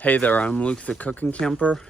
Hey there, I'm Luke the Cookin Camper.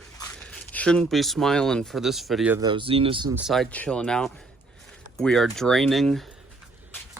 Shouldn't be smiling for this video though. Zena's inside chilling out. We are draining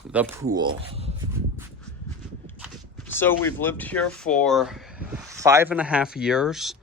the pool. So we've lived here for 5.5 years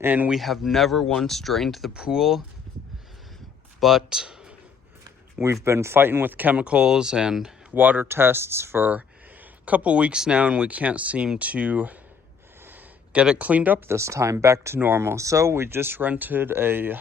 and we have never once drained the pool, but we've been fighting with chemicals and water tests for a couple weeks now and we can't seem to get it cleaned up this time, back to normal. So we just rented a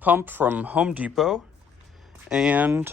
pump from Home Depot and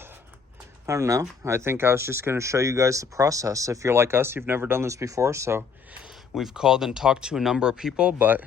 I don't know, I think I was just going to show you guys the process. If you're like us, you've never done this before, so we've called and talked to a number of people, but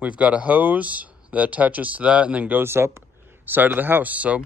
we've got a hose that attaches to that and then goes up side of the house. So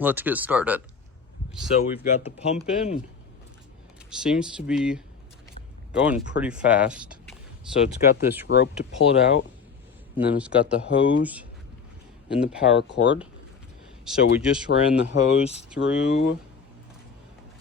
let's get started. So we've got the pump in. Seems to be going pretty fast. So it's got this rope to pull it out, and then it's got the hose and the power cord. So we just ran the hose through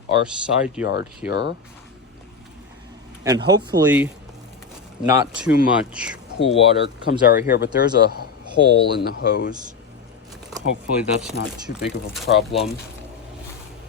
our side yard here, and hopefully not too much pool water comes out right here, but there's a hole in the hose. Hopefully that's not too big of a problem.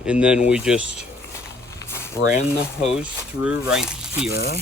And then we just ran the hose through right here.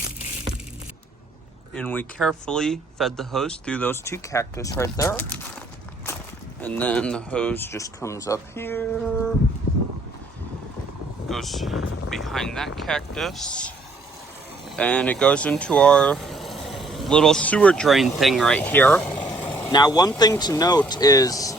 And we carefully fed the hose through those two cactus right there. And then the hose just comes up here, goes behind that cactus, and it goes into our little sewer drain thing right here. Now, one thing to note is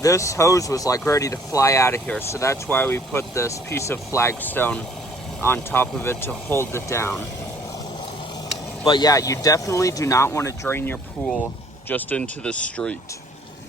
this hose was like ready to fly out of here, so that's why we put this piece of flagstone on top of it to hold it down. But yeah, you definitely do not want to drain your pool just into the street.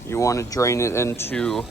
You want to drain it into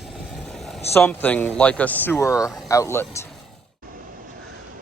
something like a sewer outlet.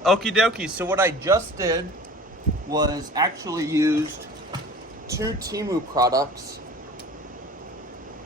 Okie dokie, so what I just did was actually used 2 Temu products.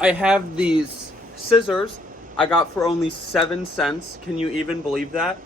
I have these scissors I got for only 7 cents. Can you even believe that?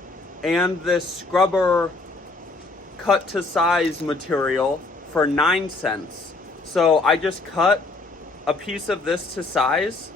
And this scrubber cut to size material for 9 cents. So I just cut a piece of this to size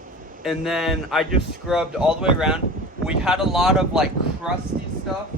and then I just scrubbed all the way around. We had a lot of like crusty stuff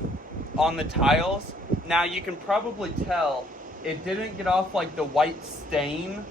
on the tiles. Now you can probably tell it didn't get off like the white stain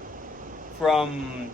from,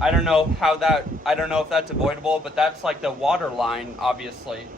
I don't know if that's avoidable, but that's like the water line, obviously.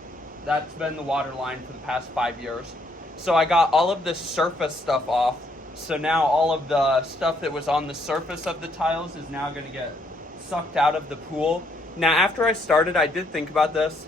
That's been the water line for the past 5 years. So I got all of this surface stuff off. So now all of the stuff that was on the surface of the tiles is now going to get sucked out of the pool. Now, after I started, I did think about this.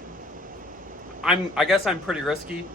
I guess I'm pretty risky.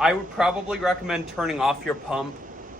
I would probably recommend turning off your pump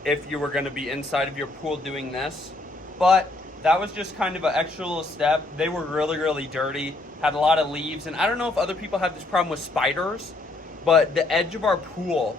if you were going to be inside of your pool doing this. But that was just kind of an extra little step. They were really, really dirty, had a lot of leaves. And I don't know if other people have this problem with spiders, but the edge of our pool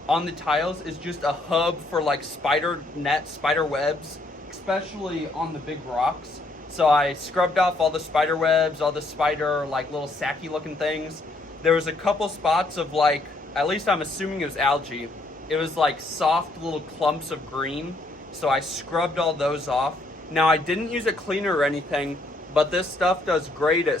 on the tiles is just a hub for like spider nets, spider webs, especially on the big rocks. So I scrubbed off all the spider webs, all the spider like little sacky looking things. There was a couple spots of like, at least I'm assuming it was algae. It was like soft little clumps of green. So I scrubbed all those off. Now I didn't use a cleaner or anything, but this stuff does great at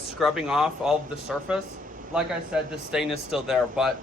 scrubbing off all of the surface. Like I said, the stain is still there, but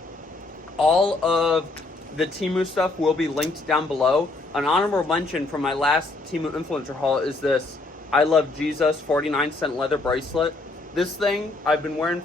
all of the Temu stuff will be linked down below. An honorable mention from my last Temu influencer haul is this I Love Jesus 49-cent leather bracelet. This thing I've been wearing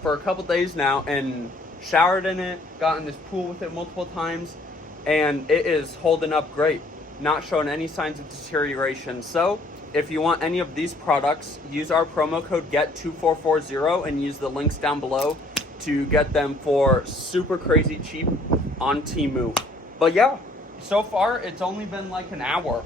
for a couple days now and showered in it, got in this pool with it multiple times, and it is holding up great. Not showing any signs of deterioration. So if you want any of these products, use our promo code GET2440 and use the links down below to get them for super crazy cheap on Temu. But yeah, so far it's only been like an hour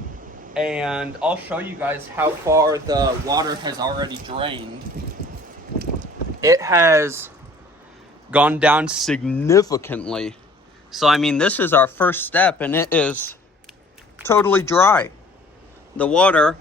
and I'll show you guys how far the water has already drained. It has gone down significantly. So I mean, this is our first step and it is totally dry. The water,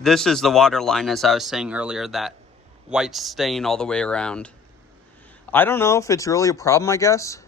this is the water line, as I was saying earlier, that white stain all the way around. I don't know if it's really a problem, I guess.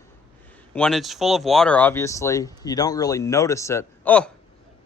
When it's full of water, obviously, you don't really notice it. Oh,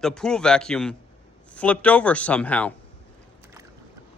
the pool vacuum flipped over somehow.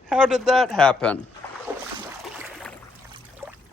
How did that happen?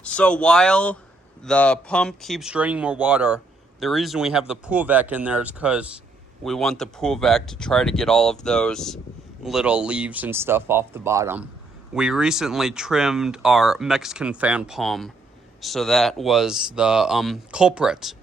So while the pump keeps draining more water, the reason we have the pool vac in there is because we want the pool vac to try to get all of those little leaves and stuff off the bottom. We recently trimmed our Mexican fan palm, so that was the culprit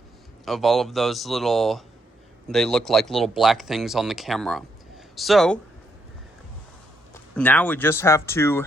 of all of those little, they look like little black things on the camera. So now we just have to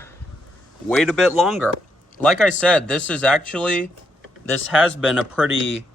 wait a bit longer. Like I said, this has been a pretty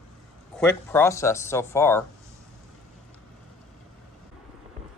quick process so far.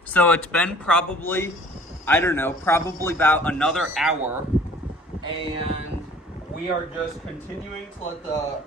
So it's been probably about another hour, and we are just continuing to let the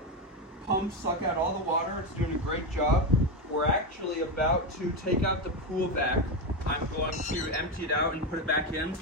pump suck out all the water. It's doing a great job. We're actually about to take out the pool vac. I'm going to empty it out and put it back in.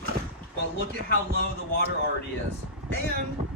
But look at how low the water already is. And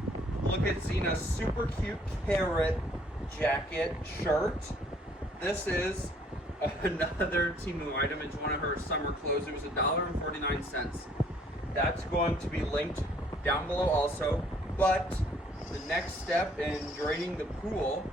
look at Zena's super cute carrot jacket shirt. This is another Temu item. It's one of her summer clothes. It was $1.49. That's going to be linked down below also. But the next step in draining the pool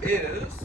is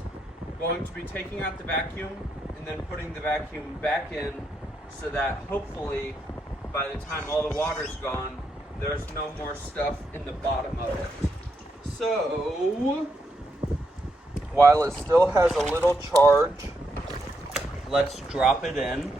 going to be taking out the vacuum and then putting the vacuum back in, so that hopefully by the time all the water's gone, there's no more stuff in the bottom of it. So while it still has a little charge, let's drop it in.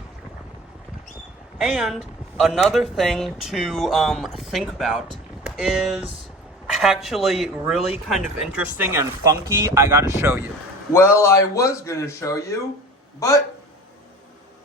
And another thing to think about is actually really kind of interesting and funky. I gotta show you. Well, I was gonna show you, but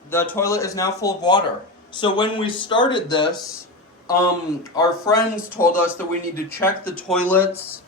the toilet is now full of water. So when we started this, our friends told us that we need to check the toilets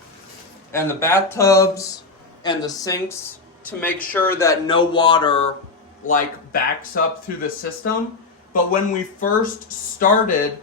and the bathtubs and the sinks to make sure that no water like backs up through the system. But when we first started,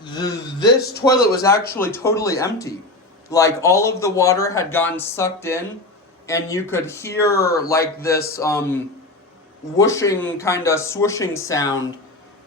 this toilet was actually totally empty. Like all of the water had gotten sucked in, and you could hear like this whooshing, kind of swooshing sound.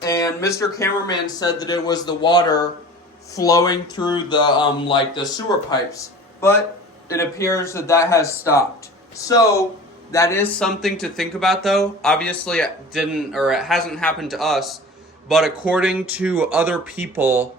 And Mr. Cameraman said that it was the water flowing through the like the sewer pipes. But it appears that that has stopped. So that is something to think about, though. Obviously, it hasn't happened to us. But according to other people,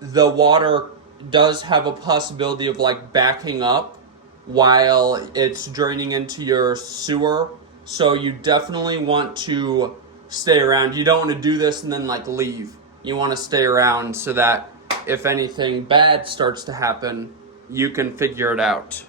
the water does have a possibility of like backing up while it's draining into your sewer. So you definitely want to stay around. You don't want to do this and then like leave. You want to stay around so that if anything bad starts to happen, you can figure it out.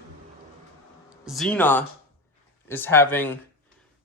Zena is having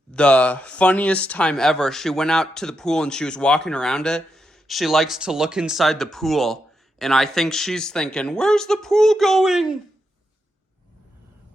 the funniest time ever. She went out to the pool and she was walking around it. She likes to look inside the pool, and I think she's thinking, where's the pool going?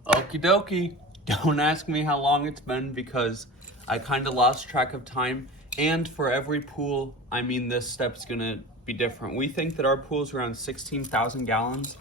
Okie dokie. Don't ask me how long it's been, because I kind of lost track of time. And for every pool, I mean, this step's gonna be different. We think that our pool is around 16,000 gallons,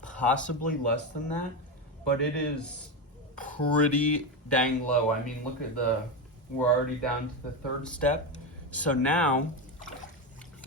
possibly less than that, but it is pretty dang low. I mean, look at we're already down to the third step. So now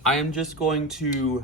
I am just going to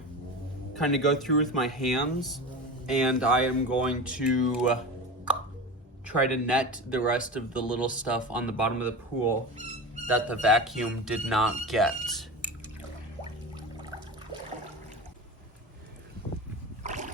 kind of go through with my hands, and I am going to try to net the rest of the little stuff on the bottom of the pool that the vacuum did not get.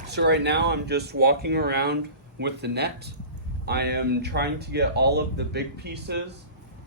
So right now I'm just walking around with the net. I am trying to get all of the big pieces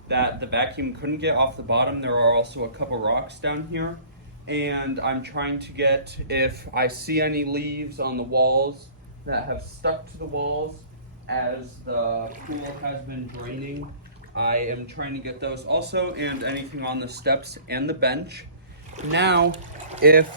that the vacuum couldn't get off the bottom. There are also a couple rocks down here. And I'm trying to get, if I see any leaves on the walls that have stuck to the walls as the pool has been draining, I am trying to get those also, and anything on the steps and the bench. Now, if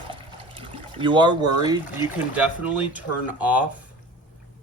you are worried, you can definitely turn off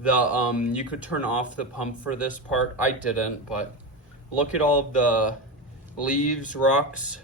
you could turn off the pump for this part. I didn't, but look at all of the leaves, rocks,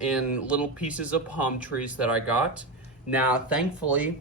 and little pieces of palm trees that I got. Now, thankfully,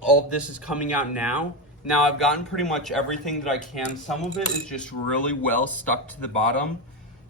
all of this is coming out now. Now, I've gotten pretty much everything that I can. Some of it is just really well stuck to the bottom.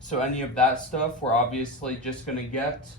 So any of that stuff we're obviously just gonna get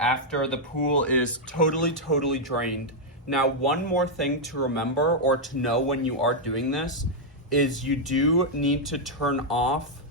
after the pool is totally drained. Now, one more thing to remember or to know when you are doing this is you do need to turn off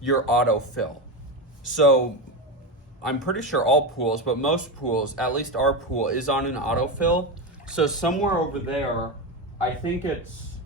your autofill. So I'm pretty sure all pools, but most pools, at least our pool, is on an autofill. So somewhere over there, I think it's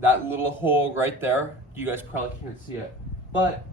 that little hole right there. You guys probably can't see it. But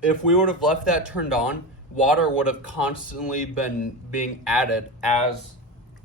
if we would have left that turned on, water would have constantly been being added as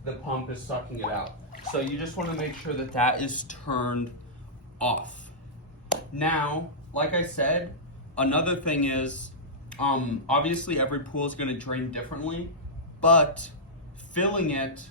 the pump is sucking it out. So you just want to make sure that that is turned off. Now, like I said, another thing is, obviously every pool is going to drain differently, but filling it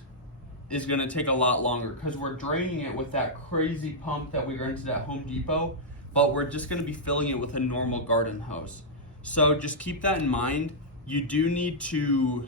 is going to take a lot longer because we're draining it with that crazy pump that we rented at Home Depot, but we're just going to be filling it with a normal garden hose. So just keep that in mind. You do need to,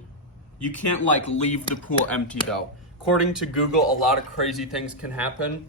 you can't like leave the pool empty though. According to Google, a lot of crazy things can happen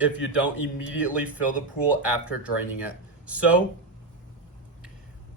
if you don't immediately fill the pool after draining it. So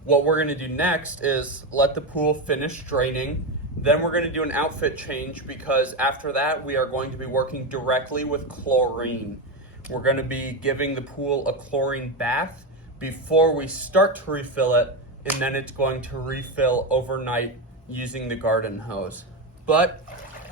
what we're gonna do next is let the pool finish draining. Then we're gonna do an outfit change because after that, we are going to be working directly with chlorine. We're gonna be giving the pool a chlorine bath before we start to refill it, and then it's going to refill overnight using the garden hose. But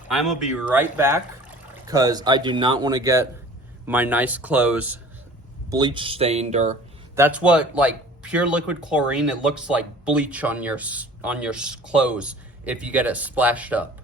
I'm gonna be right back because I do not wanna get my nice clothes bleach stained, or that's what, like pure liquid chlorine, it looks like bleach on your clothes if you get it splashed up.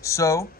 So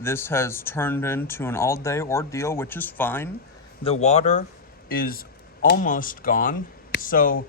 this has turned into an all-day ordeal, which is fine. The water is almost gone. So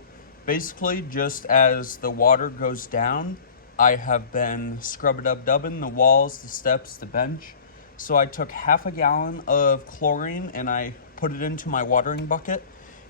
basically, just as the water goes down, I have been scrub-a-dub-dubbing the walls, the steps, the bench. So I took half a gallon of chlorine and I put it into my watering bucket,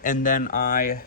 and then I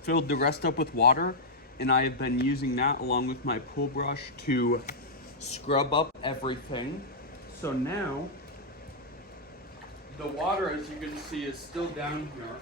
filled the rest up with water, and I have been using that along with my pool brush to scrub up everything. So now the water, as you can see, is still down here.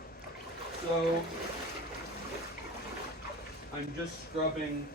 So I'm just scrubbing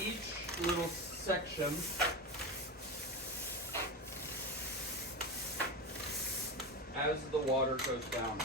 each little section as the water goes down.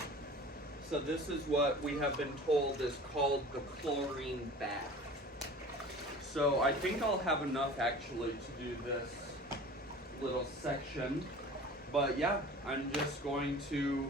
So this is what we have been told is called the chlorine bath. So I think I'll have enough actually to do this little section. But yeah, I'm just going to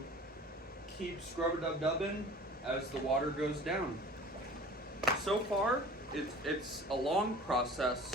keep scrub-a-dub-dubbing as the water goes down. So far, it's a long process,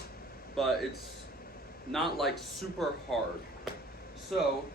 but it's not like super hard. So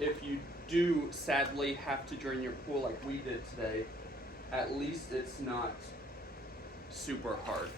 if you do sadly have to drain your pool like we did today, at least it's not super hard.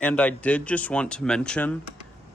And I did just want to mention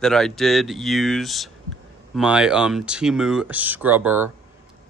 that I did use my Temu scrubber,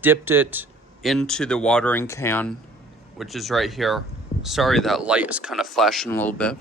dipped it into the watering can, which is right here. Sorry, that light is kind of flashing a little bit.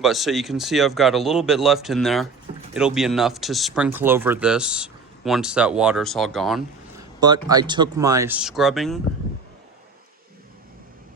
But so you can see I've got a little bit left in there. It'll be enough to sprinkle over this once that water's all gone. But I took my scrubbing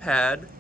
pad,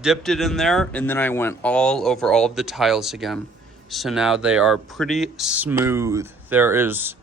dipped it in there, and then I went all over all of the tiles again. So now they are pretty smooth. There is,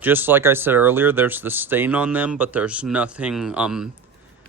just like I said earlier, there's the stain on them, but there's nothing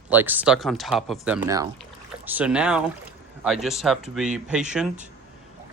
like stuck on top of them now. So now I just have to be patient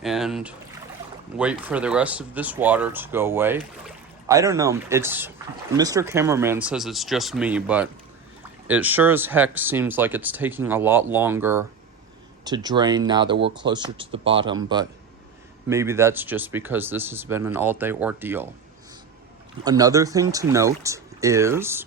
and wait for the rest of this water to go away. I don't know, it's, Mr. Cameraman says it's just me, but it sure as heck seems like it's taking a lot longer to drain now that we're closer to the bottom, but maybe that's just because this has been an all-day ordeal. Another thing to note is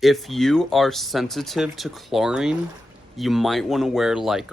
if you are sensitive to chlorine, you might want to wear like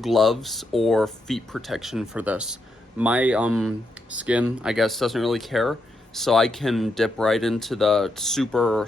gloves or feet protection for this. My skin, I guess, doesn't really care, so I can dip right into the super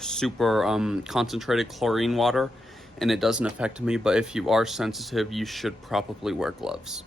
concentrated chlorine water and it doesn't affect me. But if you are sensitive, you should probably wear gloves.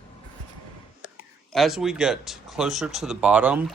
As we get closer to the bottom,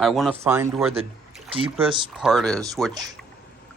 I want to find where the deepest part is, which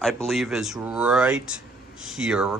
I believe is right here,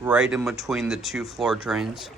right in between the two floor drains.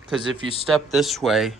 Because if you step this way,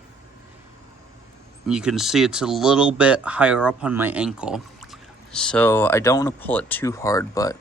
you can see it's a little bit higher up on my ankle. So I don't want to pull it too hard, but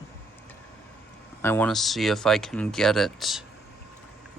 I want to see if I can get it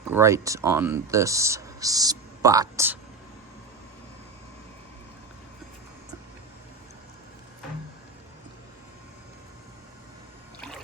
right on this spot.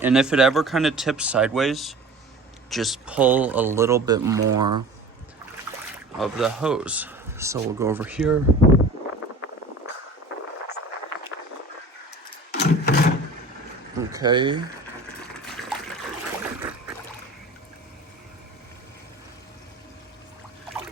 And if it ever kind of tips sideways, just pull a little bit more of the hose. So we'll go over here. Okay.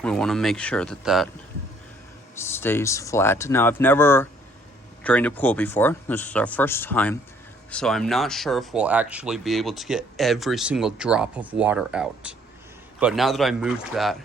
We want to make sure that that stays flat. Now, I've never drained a pool before. This is our first time. So I'm not sure if we'll actually be able to get every single drop of water out. But now that I moved that,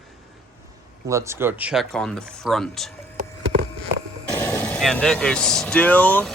let's go check on the front. And it is still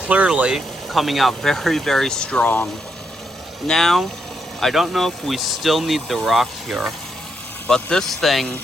clearly coming out very, very strong. Now, I don't know if we still need the rock here, but this thing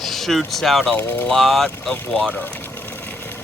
shoots out a lot of water.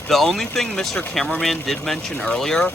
The only thing Mr. Cameraman did mention earlier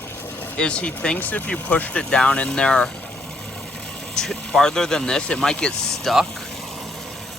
is he thinks if you pushed it down in there farther than this, it might get stuck.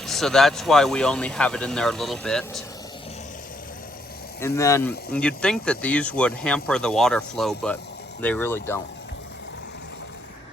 So that's why we only have it in there a little bit. And then you'd think that these would hamper the water flow, but they really don't.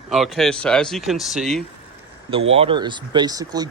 Okay, so as you can see, the water is basically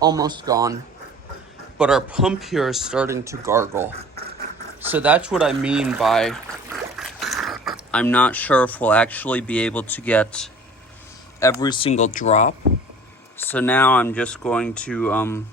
almost gone, but our pump here is starting to gargle. So that's what I mean by I'm not sure if we'll actually be able to get every single drop. So now I'm just going to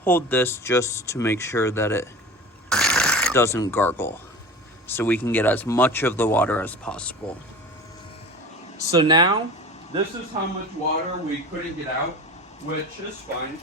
hold this just to make sure that it doesn't gargle, so we can get as much of the water as possible. So now, this is how much water we couldn't get out, which is fine.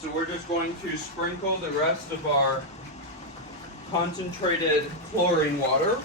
So we're just going to sprinkle the rest of our concentrated chlorine water.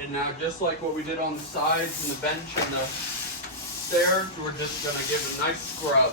And now, just like what we did on the sides and the bench and the stairs, we're just going to give a nice scrub.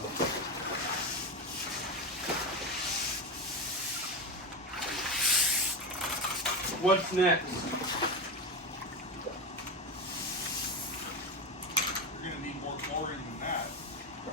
What's next? You're going to need more chlorine than that.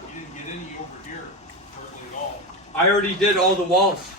You didn't get any over here, hardly at all. I already did all the walls.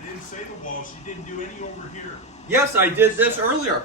I didn't say the walls. You didn't do any over here. Yes, I did this earlier.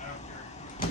I don't care.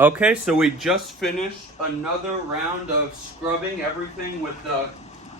Okay, so we just finished another round of scrubbing everything with the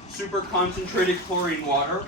super concentrated chlorine water,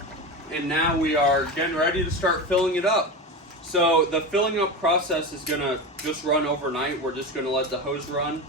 and now we are getting ready to start filling it up. So the filling up process is gonna just run overnight. We're just gonna let the hose run.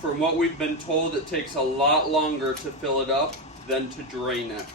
From what we've been told, it takes a lot longer to fill it up than to drain it.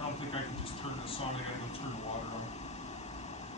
I don't think I can just turn this on. I gotta go turn the water on.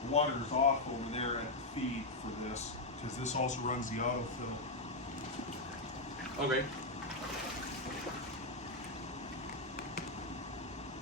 The water is off over there at the feed for this, because this also runs the autofill. Okay.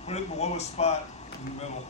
Put it in the lowest spot in the middle.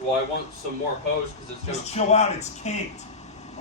Well, I want some more hose because it's Just gonna chill out, it's kinked,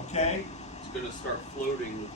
okay? it's gonna start floating.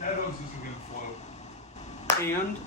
That hose isn't gonna float. And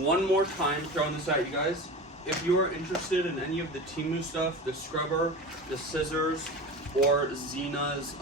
one more time, throwing this at you guys. If you are interested in any of the Temu stuff, the scrubber, the scissors, or Zena's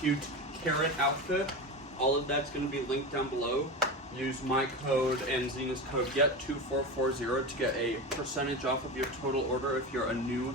cute carrot outfit, all of that's going to be linked down below. Use my code and Zena's code GET2440 to get a percentage off of your total order if you're a new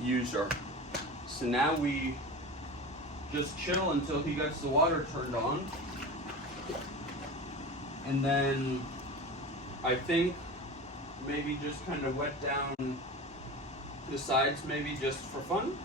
user. So now we just chill until he gets the water turned on. And then I think maybe just kind of wet down the sides, maybe just for fun.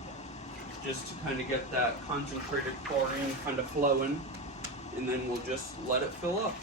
Just to kind of get that concentrated chlorine kind of flowing. And then we'll just let it fill up.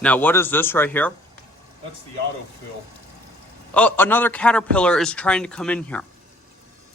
Now, what is this right here? That's the autofill. Oh, another caterpillar is trying to come in here.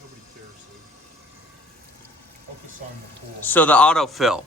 Nobody cares, Lou. Focus on the pool. So the autofill.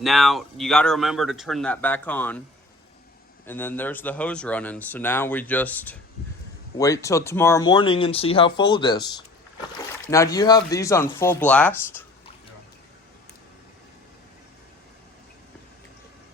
Now, you got to remember to turn that back on. And then there's the hose running. So now we just wait till tomorrow morning and see how full it is. Now, do you have these on full blast?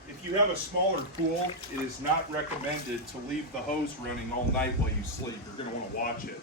If you have a smaller pool, it is not recommended to leave the hose running all night while you sleep. You're going to want to watch it.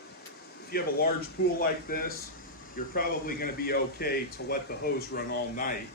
If you have a large pool like this, you're probably going to be okay to let the hose run all night,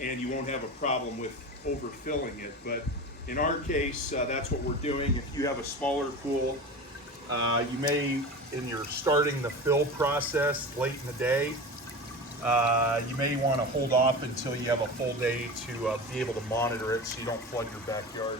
and you won't have a problem with overfilling it. But in our case, that's what we're doing. If you have a smaller pool, you may, and you're starting the fill process late in the day, you may want to hold off until you have a full day to be able to monitor it so you don't flood your backyard.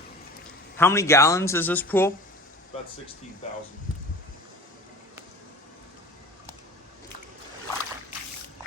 How many gallons is this pool? About 16,000.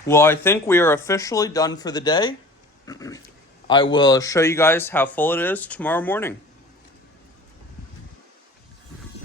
Well, I think we are officially done for the day. I will show you guys how full it is tomorrow morning.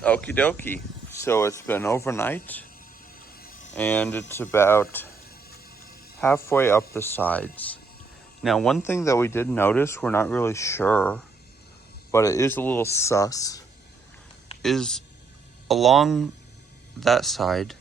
Okie dokie. So it's been overnight, and it's about halfway up the sides. Now, one thing that we did notice, we're not really sure, but it is a little sus, is along that side,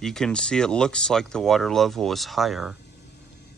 you can see it looks like the water level was higher,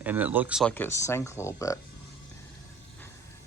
and it looks like it sank a little bit.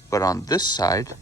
But on this side,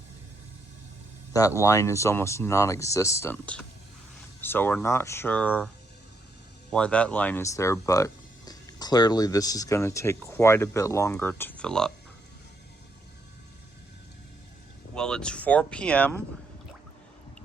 that line is almost non-existent. So we're not sure why that line is there, but clearly this is going to take quite a bit longer to fill up. Well, it's 4 p.m.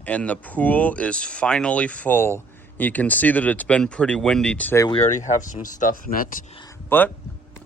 and the pool is finally full. You can see that it's been pretty windy today. We already have some stuff in it. But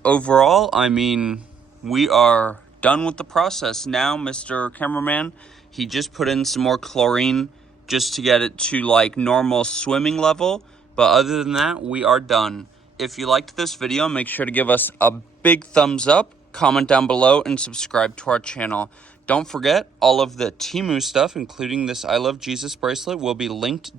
overall, I mean, we are done with the process. Now, Mr. Cameraman, he just put in some more chlorine just to get it to like normal swimming level. But other than that, we are done. If you liked this video, make sure to give us a big thumbs up, comment down below, and subscribe to our channel. Don't forget, all of the Temu stuff, including this I Love Jesus bracelet, will be linked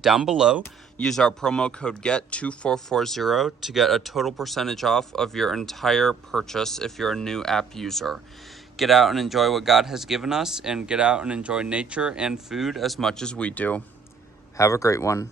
down below. Use our promo code GET2440 to get a total percentage off of your entire purchase if you're a new app user. Get out and enjoy what God has given us, and get out and enjoy nature and food as much as we do. Have a great one.